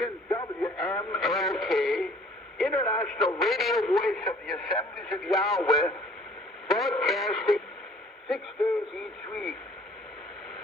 station, WMLK, International Radio Voice of the Assemblies of Yahweh, broadcasting 6 days each week.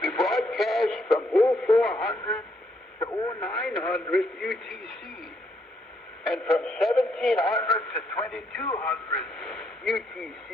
We broadcast from 0400 to 0900 UTC, and from 1700 to 2200 UTC.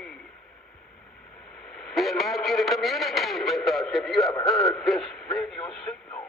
We invite you to communicate with us if you have heard this radio signal.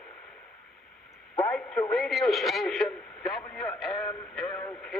Write to radio station WMLK,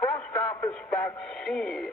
Post Office Box C,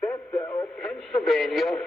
Bethel, Pennsylvania,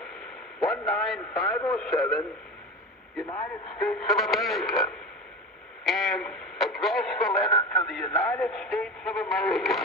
19507, United States of America, and address the letter to the United States of America.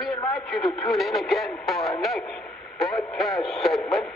We invite you to tune in again for our next broadcast segment,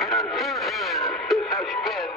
and until then, this has been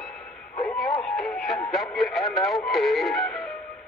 radio station WMLK,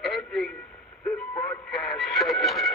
ending this broadcast segment.